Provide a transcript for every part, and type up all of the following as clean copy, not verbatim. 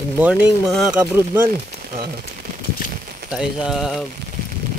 Good morning mga kabroodman. Tayo sa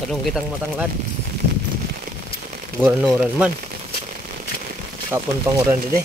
tanong kitang matanglad. Guranuran man. Kapon panguran dide.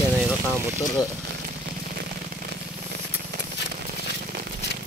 Yan ay nakamotor.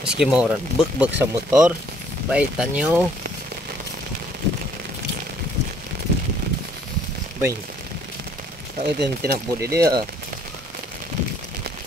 Meski mauran bek sa motor, baitan nyo. Bain. Kaya ito yung tinampo dili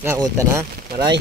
Nakuta na, maray.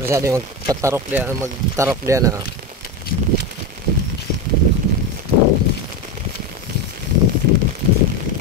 Masyado magtarok diyan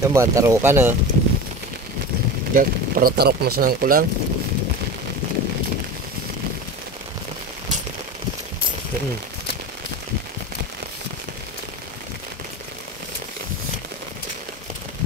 Yan ba, tarokan Diyan, para tarok mas nang kulang.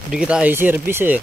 Di kita ay service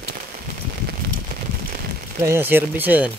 Kaya servicean.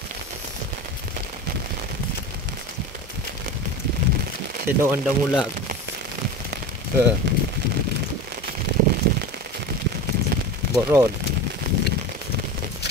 Sidaw ang damulag.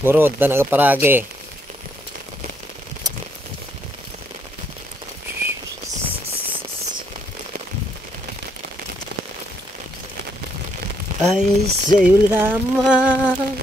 Borod na nagaparage. Ay sa'yo lamang.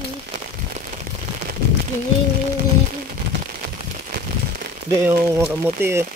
Hindi yung makamuti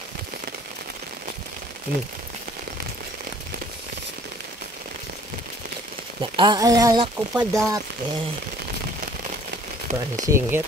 Naaalala ko pa dati. Parang singit.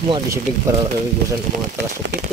Mga disibig para kaligusan ng mga talasukit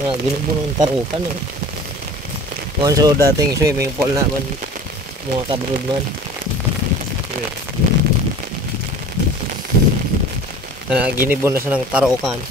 nga ginubunong tarukan Mga so dating swimming pool naman mga kabroodman. Ginibon na siya ng tarukan.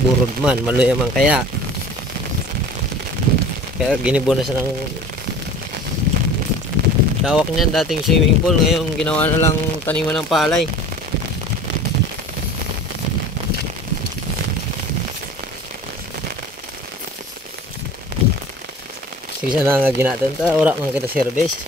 Burod man, maluya man kaya ginibon na siya ng tawak niyan dating swimming pool. Ngayon ginawa na lang taniman ng palay. Sige na nga ginatan ta, ora man kita service.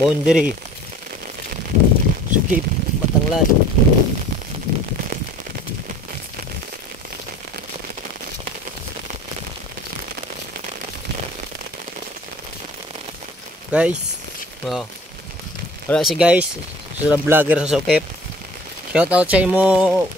Boundary. Sukip, matanglad. Guys, wala si guys sa vlogger sa Sukip. Shout out sa imo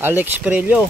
Alex Prelio.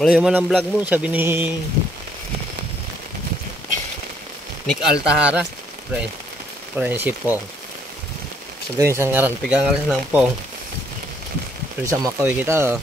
Malayo man ang vlog mo, sabi ni Nick Altahara. Friend si Pong. So gawin sa ngaran, pigangalas ng Pong. Pero sa Makawi kita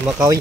Makawi.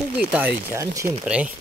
Pugi tayo dyan, siyempre.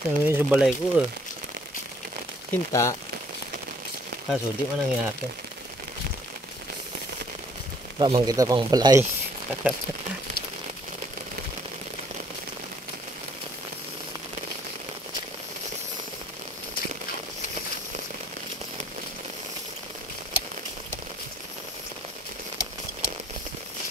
Sabi sa balay ko hinta. Kaso di man nangyari. Ramang kita pang balay.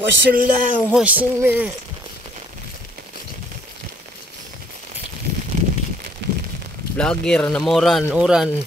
Wassalam, wassalam. Vlogger na moran, uran.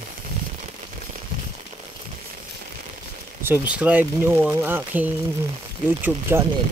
subscribe nyo ang aking YouTube channel.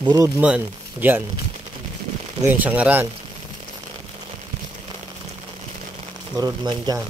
Burudman dyan. Ngayon sa ngaran. Burudman dyan.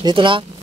Dito na.